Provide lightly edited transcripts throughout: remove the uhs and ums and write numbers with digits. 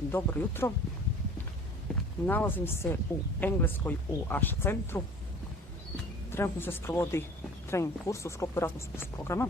Dobro jutro. Nalazim se u Engleskoj u Aša centru. Trenutno se sprovodi trening kurs u sklopu Erasmus programa.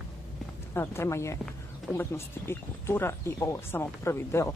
Tema je umetnost i kultura i ovo je samo prvi del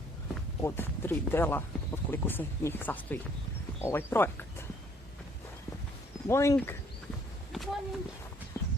od 3 dela od koliko se njih sastoji ovaj projekat. Morning! Morning.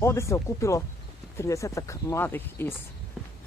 Ovdje se okupilo 30-ak mladih iz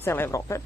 cele Evrope.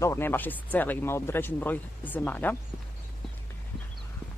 Dobro, ne baš iz cele, ima određen broj zemalja.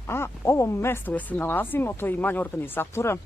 A ovo mesto gdje se nalazimo, to je imanje organizatora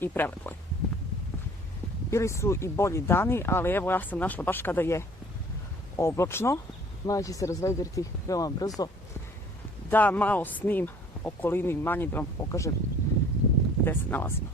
i prelepo je. Bili su i bolji dani, ali evo ja sam našla baš kada je oblačno. Manje će se razvedriti veoma brzo. Da malo snim okolini manje da vam pokažem gdje se nalazimo.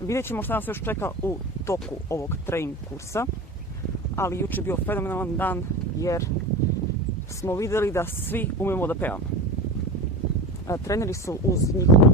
Vidjet ćemo šta nas još čeka u toku ovog trening kursa. Ali juče je bio fenomenalan dan jer smo vidjeli da svi umijemo da pevamo. Treneri su uz njihova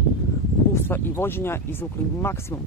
ustva i vođenja izvukli maksimum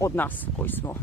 od nas koji smo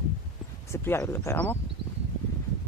se prijavili da pevamo.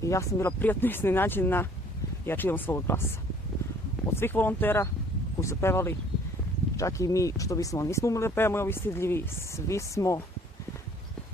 I ja sam bila prijatno iznenađena jačinom svog glasa. Od svih volontera koji su pevali, čak i mi što bismo nismo umeli da pevamo i ovi stidljivi, svi smo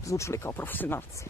zvučili kao profesionalci.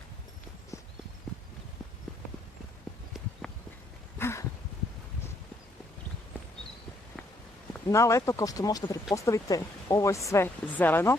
Na leto, kao što možete pretpostaviti, ovo je sve zeleno,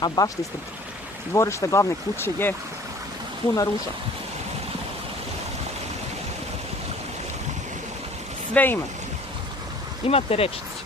a baš ispred dvorišta glavne kuće je puna ruža. Sve imate. Imate rečicu,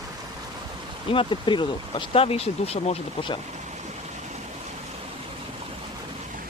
imate prirodu, pa šta više duša može da poželi.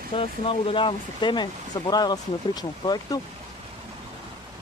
Sada se malo udaljavamo sa teme, zaboravila sam da pričam o projektu,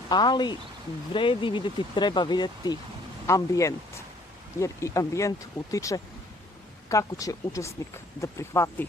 ali vredi vidjeti, treba vidjeti ambijent, jer i ambijent utiče kako će učesnik da prihvati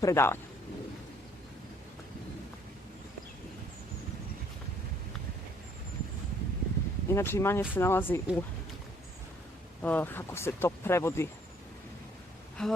predavanje. Inače, imanje se nalazi u, kako se to prevodi,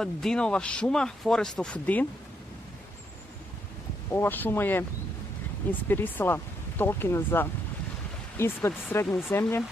Deanova šuma, Forest of Dean. Ova šuma je inspirisala Tolkiena za izgled srednje zemlje,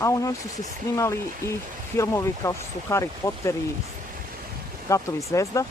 a u njoj su se snimali i filmovi kao što su Harry Potter i Ratovi zvezda.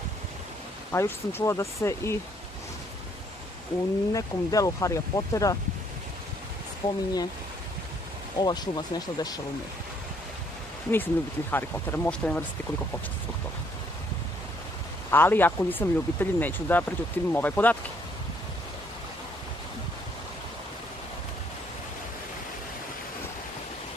A još sam čula da se i u nekom delu Harrya Pottera spominje ova šuma, se nešto dešava u njoj. Nisam ljubitelj Harry Pottera, možete me vrstiti koliko hoćete zbog toga. Ali ako nisam ljubitelj, neću da prećutim ove podatke.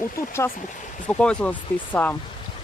U tu čast zbog povezanosti sa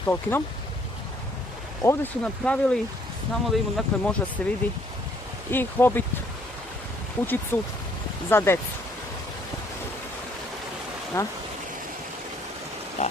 Tolkienom, ovdje su napravili, samo da imamo, dakle može da se vidi, i Hobbit kućicu za decu. Da,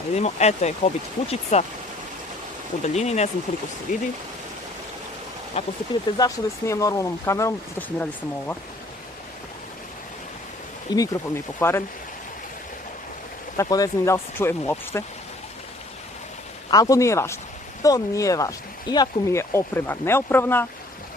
vidimo, eto je Hobbit kućica u daljini, ne znam koliko se vidi. Ako se pitate zašto da snijem normalnom kamerom, zato što mi radi samo ova. I mikrofon mi je pokvaren. Tako ne znam da li se čujem uopšte. Ali to nije važno. To nije važno. Iako mi je oprema neopravna,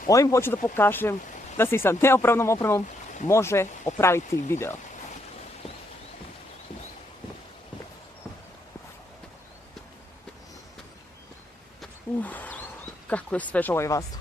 ovim hoću da pokažem da se i sa neopravnom opremom može opraviti video. Kako je svež ovaj vazduh.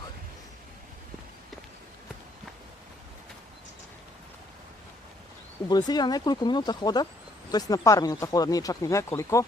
U blizini na nekoliko minuta hoda, to jest na par minuta hoda, nije čak ni nekoliko,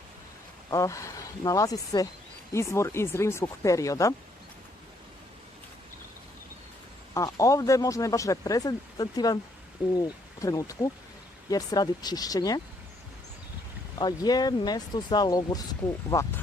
nalazi se izvor iz rimskog perioda. A ovdje možda ne baš reprezentativan u trenutku, jer se radi čišćenje, je mjesto za logorsku vatru.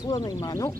Svuda na imanju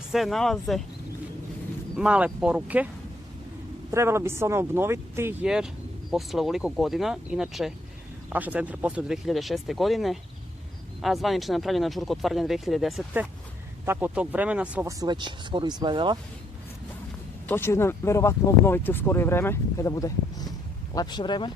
se nalaze male poruke. Trebalo bi se one obnoviti jer posle ovoliko godina, inače Aša centar postoji 2006. godine, a zvanično je napravljena žurka otvaranja 2010. Tako od tog vremena slova su već skoro izgledala. To će verovatno obnoviti u skorije vreme, kada bude lepše vreme.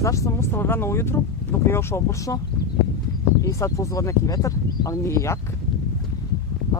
Zašto sam ustala rano ujutru, dok je još oblačno i sad pozvao neki vetar, ali nije jak?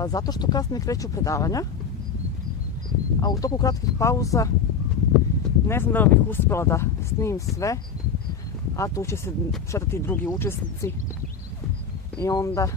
Zato što kasnije kreću predavanja, a u toku kratkih pauza ne znam da li bih uspjela da snimim sve, a tu će se šetati drugi učesnici i onda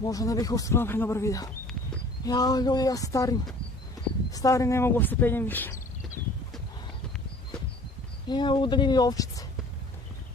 možda ne bih uspjela napraviti dobar video. Ja, ljudi, ja stari, ne mogu se penjem više. I evo u daljini ovčice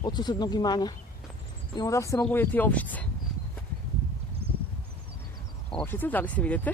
od susjednog imanja. I onda se mogu vidjeti ovčice. Ovčice, da li se vidite?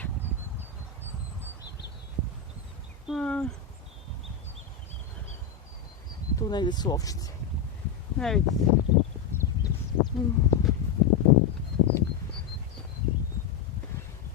Tu negdje su ovčice. Ne vidite.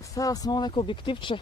Stavila sam ovo neko objektivče.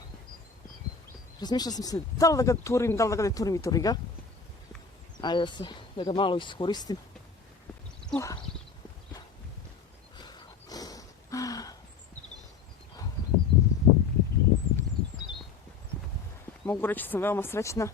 Razmišljala sam se da li da ga turim, da li da ga ne turim i turi ga. Ajde da ga malo iskoristim. Mogu reći da sam veoma srećna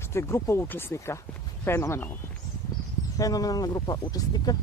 što je grupa učesnika fenomenalna. Fenomenalna grupa učesnika.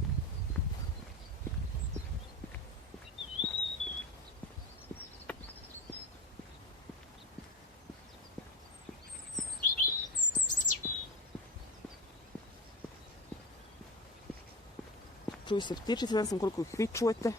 Čuju se ptičice, ne znam koliko ih vi čujete.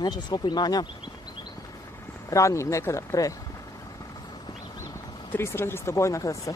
Inače, u sklopu imanja ranije, nekada pre 300-400 godina kada se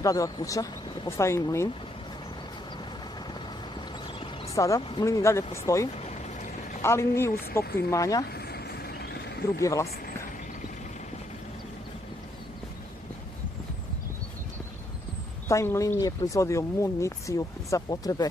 gradila kuća je postavio mlin. Sada mlin i dalje postoji, ali nije u sklopu imanja, drugi je vlasnik. Taj mlin je proizvodio municiju za potrebe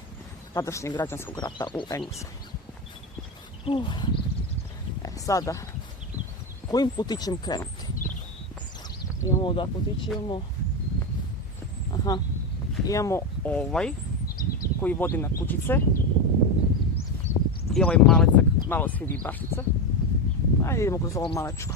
tadašnjeg građanskog rata u Engleskoj. Sada, kojim putićem krenuti? Imamo dva putića, imamo ovaj koji vodi na kućice i ovaj malecak, malo se vidi baštica. Ajde idemo kroz ovo malečko.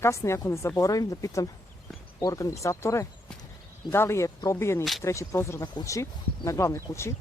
Kasnije, ako ne zaboravim, da pitam organizatore da li je probijeni treći prozor na kući, na glavnoj kući.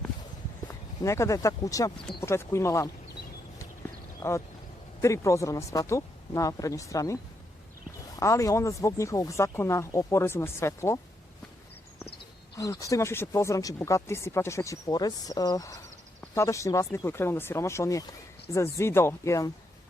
Nekada je ta kuća u početku imala 3 prozora na spratu, na prednjoj strani, ali onda zbog njihovog zakona o porezu na svetlo, što imaš više prozora, znači bogatiji si, plaćaš veći porez, tadašnji vlasnik koji je krenuo da siromaši, on je zazidao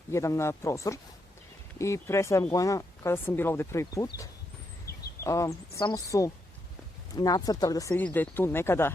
jedan prozor. I pre 7 godina, kada sam bila ovdje prvi put, samo su nacrtali da se vidi da je tu nekada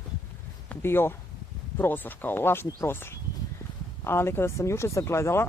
bio prozor, kao lažni prozor. Ali kada sam jučer zagledala,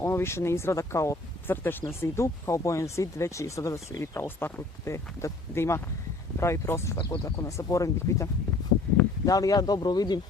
ono više ne izgleda kao crtež na zidu, kao obojen zid, već izgleda da se vidi pravo staklo gdje ima pravi prozor, tako da ako ne zaboravim bih pitam da li ja dobro vidim.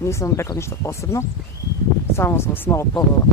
Nisam vam rekla ništa posebno, samo sam vas malo provela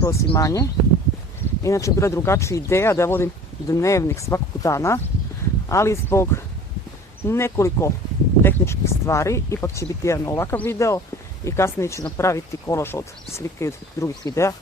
kroz imanje. Inače, bila je drugačija ideja da vodim dnevnik svakog dana, ali zbog nekoliko tehničkih stvari ipak će biti jedan ovakav video i kasnije ću napraviti kolaž od slike i od drugih videa.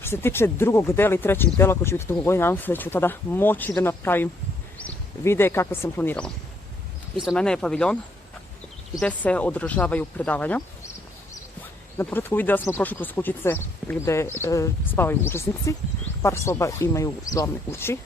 Što se tiče drugog dela i trećeg dela koji će biti toliko godina, nadam se da ću tada moći da napravim videe kakve sam planirala. Iza mene je paviljon gdje se održavaju predavanja. Na početku videa smo prošli kroz kućice gdje spavaju učesnici. Par soba imaju u glavnoj kući.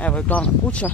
Evo je glavna kuća.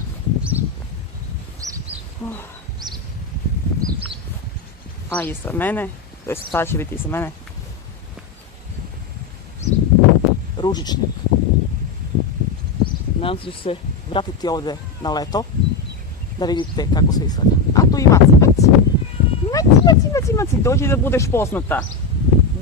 A iza mene, to je sad će biti iza mene, ružičnik. Nadam se ću se vratiti ovdje na leto, da vidite kako se izgleda. A tu i Maci, dođi da budeš poznata.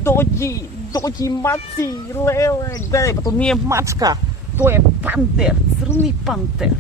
Dođi, dođi maci, lele, gledaj, pa to nije mačka, to je panter, crni panter.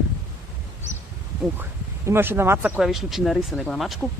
Ima još jedna maca koja više liči na risa nego na mačku.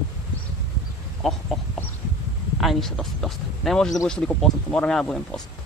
Aj, ništa, dosta. Ne možeš da budeš toliko poznata, moram ja da budem poznata.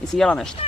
Jesi jela nešto?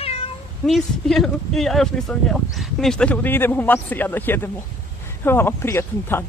Nisi jela, i ja još nisam jela. Ništa ljudi, idemo maci, ja da jedemo. Vama prijatan dan.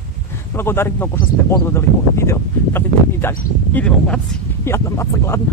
Blagodarim mnogo što ste odgledali ovaj video. Pratite mi dalje. Idemo maci, jadna maca gladna.